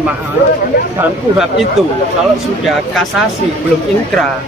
Maaf, dalam KUHP itu kalau sudah kasasi belum inkrah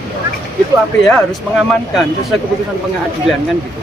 itu APH harus mengamankan sesuai keputusan pengadilan kan gitu.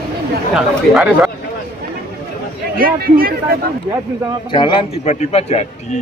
Jalan tiba-tiba jadi,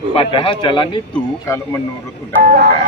padahal jalan itu kalau menurut undang-undang.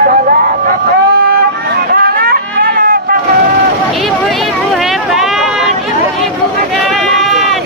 Ibu-ibu hebat, ibu-ibu keren,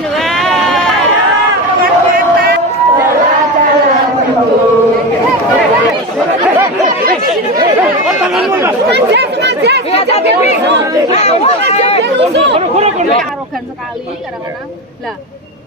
arogan sekali kadang-kadang. Lah,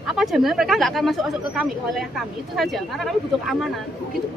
apa jaminan mereka nggak akan masuk ke kami, ke wilayah kami? Itu saja, karena kami butuh keamanan. Gitu.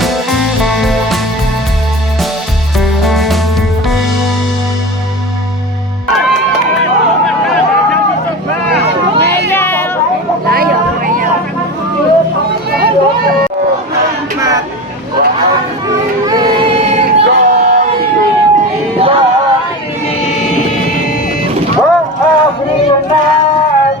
Tolak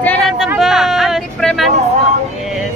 jalan tembus. Anti premanisme. Yes.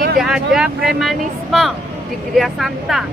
Tidak ada premanisme di Gria Santa.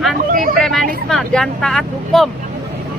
Anti premanisme dan taat hukum.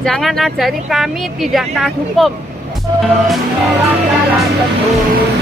Jangan ajari kami tidak taat hukum. Tolak jalan tembus,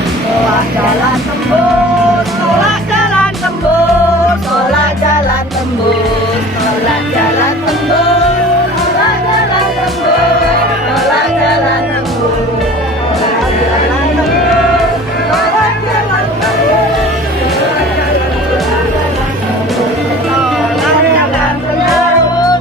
tolak jalan tembus, tolak jalan tembus, tolak jalan tembus, tolak jalan tembus, tolak jalan tembus, tolak jalan tembus,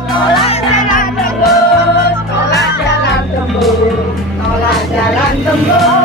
tolak jalan tembus, tolak jalan tembus.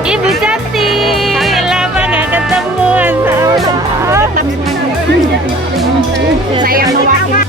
Ibu cantik, lama nggak ketemuan sama. Saya mewakili.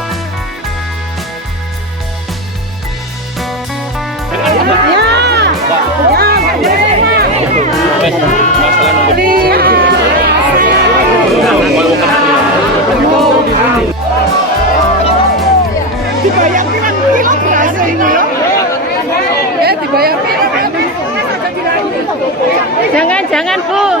Jangan Bu,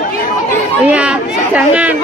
iya jangan.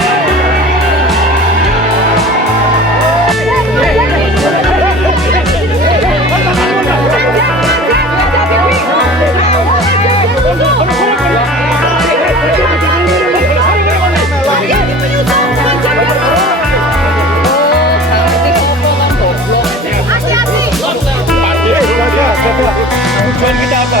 Tujuan kita apa?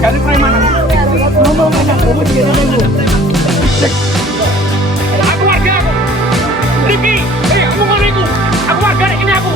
Dari preman. Aku warga aku. Riki, aku mau iku. Aku warga ini aku.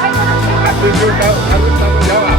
Harus tanggung jawab.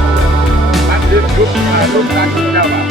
Harus tanggung jawab.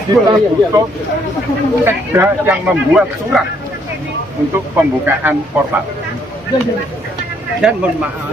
Kita butuh Sekda yang membuat surat untuk pembukaan portal. Dan mohon maaf,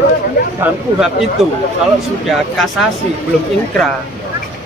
dalam KUHP itu kalau sudah kasasi belum inkrah,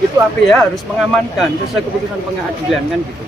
itu APH harus mengamankan sesuai keputusan pengadilan kan gitu.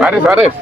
Baris.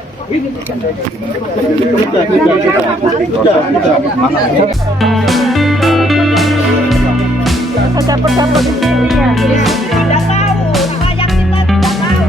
Dapat di sini ya. Tidak tahu, yang kita tidak tahu.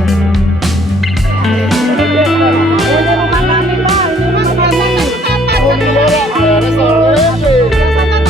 Ini rumah kami, Pak. Ini rumah kami.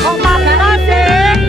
Kok mana sih?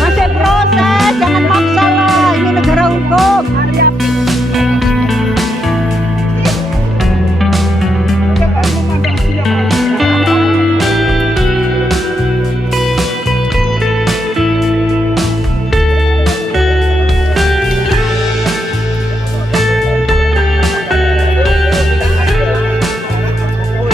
Masih proses, jangan maksa lah. Ini negara hukum.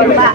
Pak,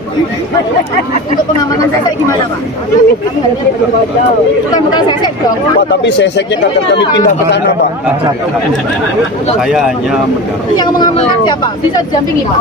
untuk pengamanan sesek gimana Pak? Bukan sesek dong. Pak, tapi seseknya akan kami pindah ke sana, Pak. Saya hanya mendampingi. Yang mengamankan siapa? Bisa didampingi Pak?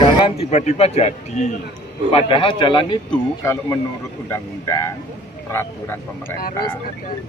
Jangan tiba-tiba jadi. Padahal jalan itu kalau menurut undang-undang, peraturan pemerintah,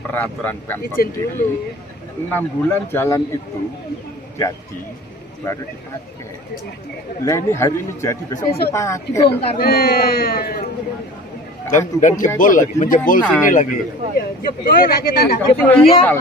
peraturan Pemkot sendiri, 6 bulan jalan itu jadi baru dipakai. Lah ini hari ini jadi besok mau dipakai. Dibongkar. Dan jebol lagi, menjebol sini lagi.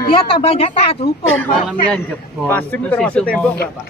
Dia tambah nggak taat hukum. Pasim termasuk tembok nggak Pak?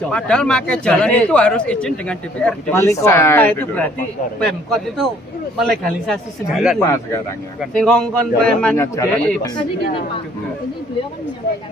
Padahal pakai jalan itu harus izin dengan DPRD. Wali kota itu Gitu loh. berarti Pemkot itu melegalisasi Jalan sendiri. apa sekarang ya kan? Sing ngongkon preman Jalan punya jalan itu. Tadi gini Pak, ini beliau kan menyampaikan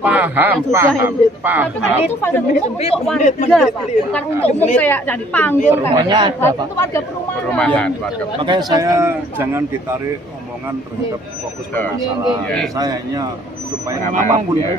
Paham. Tapi itu fasilitas untuk warga Pak, bukan untuk umum kayak jadi panggung kayak itu warga perumahan. Warga. Makanya saya jangan ditarik omongan terhadap fokus permasalahan. Iya. Saya hanya supaya Aman. apapun Ya.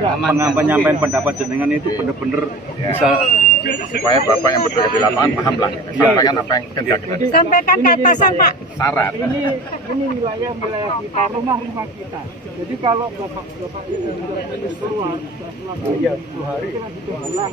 penyampaian pendapat jenengan itu benar-benar Ya. bisa Supaya Bapak yang bertugas di lapangan paham lah. Sampaikan apa yang kehendak kita. Sampaikan ke atasan Pak. Syarat. Ini wilayah kita, rumah kita. Jadi kalau bapak itu keluar setelah 2 hari kita pulang,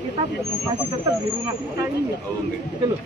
kita masih tetap di rumah kita ini. Gitu loh.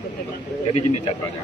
Jadi gini jadwalnya.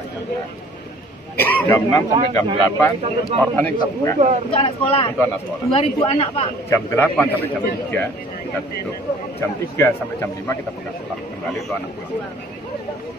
Jam 6 sampai jam 8 portalnya kita buka. Itu anak sekolah. Itu anak sekolah. 2000 anak Pak. Jam 8 sampai jam 3 kita tutup. Jam 3 sampai jam 5 kita buka sekolah kembali itu anak pulang.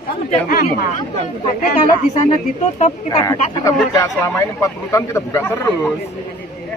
Sudah aman. Tapi kalau di sana ditutup kita Nah, buka kita terus. buka selama ini 40 tahun kita buka terus.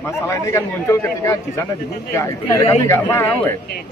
Masalah ini kan muncul ketika di sana dibuka itu. Ya, kami nggak mau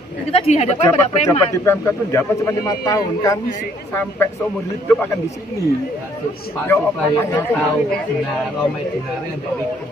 Kita dihadapkan pada Pejabat preman. di Pemkot itu jabat cuma 5 tahun. Kami sampai seumur hidup akan di sini. Ya Supaya apa tahu benar, omai dinarnya yang berikut.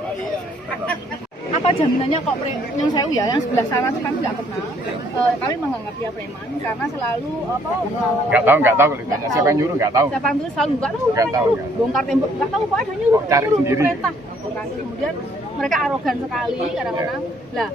Apa jaminannya kok yang saya yang sebelah sana tuh kami nggak kenal. Kami menganggap dia preman karena selalu nggak tahu kalau ditanya siapa yang nyuruh nggak tahu. siapa yang tulis selalu nggak tahu Nggak tahu. bongkar tembok nggak tahu kok ada nyuruh Cari nyuruh sendiri. perintah gitu kan. Terus kemudian mereka arogan sekali kadang-kadang lah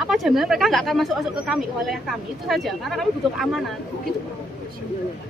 apa jaminan mereka nggak akan masuk ke kami ke wilayah kami itu saja karena kami butuh keamanan gitu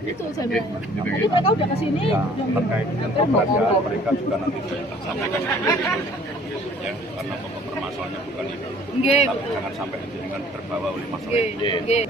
itu jaminan jadi mereka udah kesini terkait dengan keberadaan mereka juga nanti saya akan sampaikan ya, karena masalahnya bukan itu. Nggih. Tapi jangan sampai dengan terbawa oleh masalah Iya. itu. Nggih.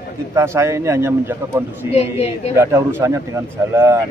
Saya ini hanya menjaga kondisi, Nggih. tidak ada urusannya dengan jalan,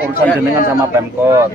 urusan jenengan sama Pemkot.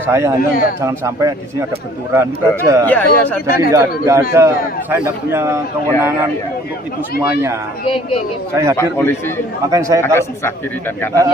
Saya hanya jangan sampai di sini ada benturan, itu aja. Iya, iya, saya Jadi nggak ada, saya tidak punya kewenangan untuk itu semuanya. Nggih. Saya hadir, Polisi makanya saya agak susah kiri dan kanan.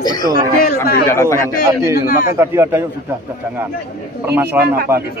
betul, Ambil jalan tengah. adil. Makanya tadi ada yang sudah jangan. Permasalahan apa gitu?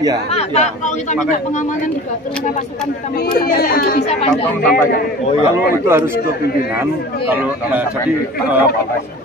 Iya, Pak, kalau kita minta pengamanan di Batu dengan pasukan kita mau bisa apa enggak? Sampaikan. Oh iya, kalau itu harus ke pimpinan. Kalau jadi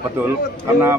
betul, karena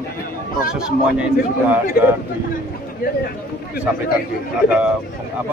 proses semuanya ini sudah ada disampaikan ada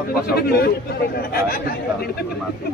kuasa hukum. Nah, itu kita hormati.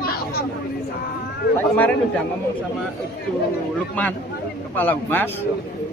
Saya kemarin udah ngomong sama itu Lukman, Kepala Humas,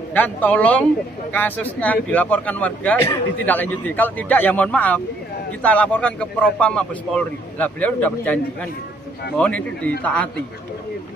dan tolong kasusnya yang dilaporkan warga ditindaklanjuti. Kalau tidak ya mohon maaf, kita laporkan ke Propam Mabes Polri. Lah beliau sudah berjanji kan gitu. Mohon itu ditaati.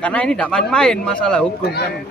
Karena ini tidak main-main masalah hukum kan.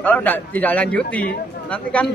Kalau tidak lanjuti, nanti kan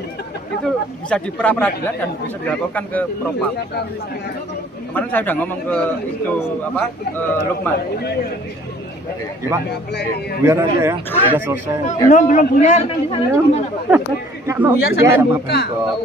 itu bisa di pra-peradilan dan bisa dilaporkan ke Propam. Kemarin saya udah ngomong ke itu Lukman. Ya, Pak, biar aja ya, sudah selesai. Belum buyar. Buyar sama Pemkot.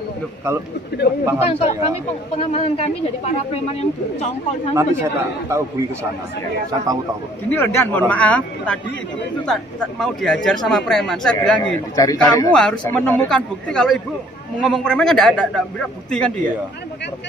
Kalau Bukan, paham kalau saya, kami pengamanan kami dari para preman yang congkol sana. nanti saya tak hubungi ke sana. Saya tahu. Gini loh Dan, mohon maaf, tadi ibu itu mau diajar sama preman. Saya bilangin, Dicari-cari, kamu kan? harus menemukan bukti. Kalau ibu ngomong preman kan tidak bisa bukti kan dia. Iya.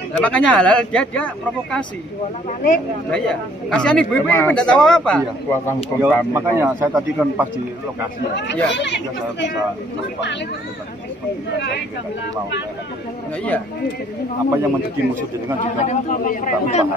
Nah, makanya halal dia provokasi. Nah, iya. Kasihan ibu-ibu yang tidak tahu apa. Iya. Kuasa hukum Ya, kami. makanya saya tadi kan pas di lokasi ya. Iya. Sehingga saya bisa Nah, iya. apa yang menjadi musuh jenengan juga kita paham.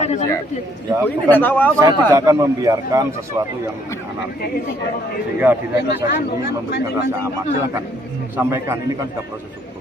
Ya, Ibu ini bukan, tidak tahu apa-apa. saya tidak akan membiarkan sesuatu yang anarkis. Sehingga akhirnya saya sini memberikan rasa aman. Silakan sampaikan, ini kan sudah proses hukum.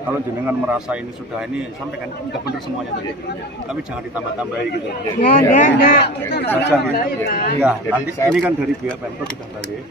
Kalau jenengan merasa ini sudah ini, sampaikan sudah benar semuanya tadi. Tapi jangan ditambah-tambahi gitu. Enggak. Saja gitu. Ya, nanti ini kan dari pihak Pemkot sudah balik.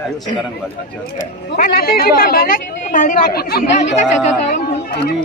Ayo sekarang balik aja. Pak, nanti kita balik kembali lagi ke sini. Enggak, kita jaga gawang dulu. Ini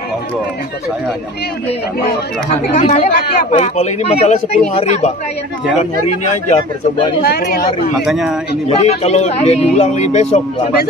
monggo, saya hanya menyampaikan Nanti kembali lagi apa? Paling ini masalah 10 hari, Pak. Ya. Bukan hari ini aja, percobaan ini 10 hari. Makanya ini Jadi kalau dia diulang lagi besok, Coba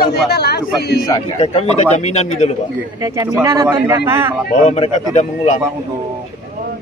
bisa ya. kami minta jaminan gitu loh, Pak. Ada jaminan atau enggak, Pak? Bahwa mereka tidak mengulang. Untuk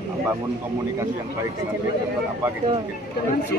membangun komunikasi yang baik dengan pihak Pemkot apa gitu.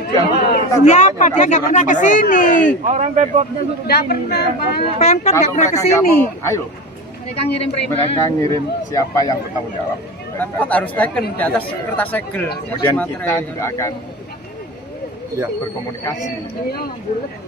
Siapa? Dia nggak pernah ke sini. Orang Pemkotnya sudah Enggak pernah, Pak. Pemkot nggak pernah ke nggak sini. mau, ayo Mereka ngirim preman. mereka ngirim siapa yang bertanggung jawab. Pemkot harus taken di atas kertas segel. Kemudian kita juga akan berkomunikasi.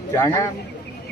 Jangan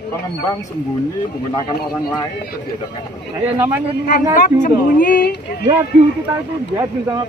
pengembang sembunyi menggunakan orang lain terhadapnya. saya namanya Pemkot sembunyi. Jadu kita itu jadu sama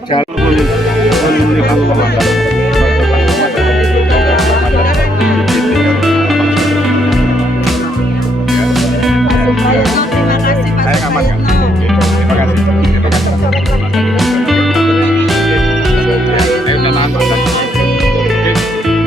Saya amankan. Terima kasih. Terima kasih.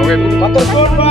Oke, Bu.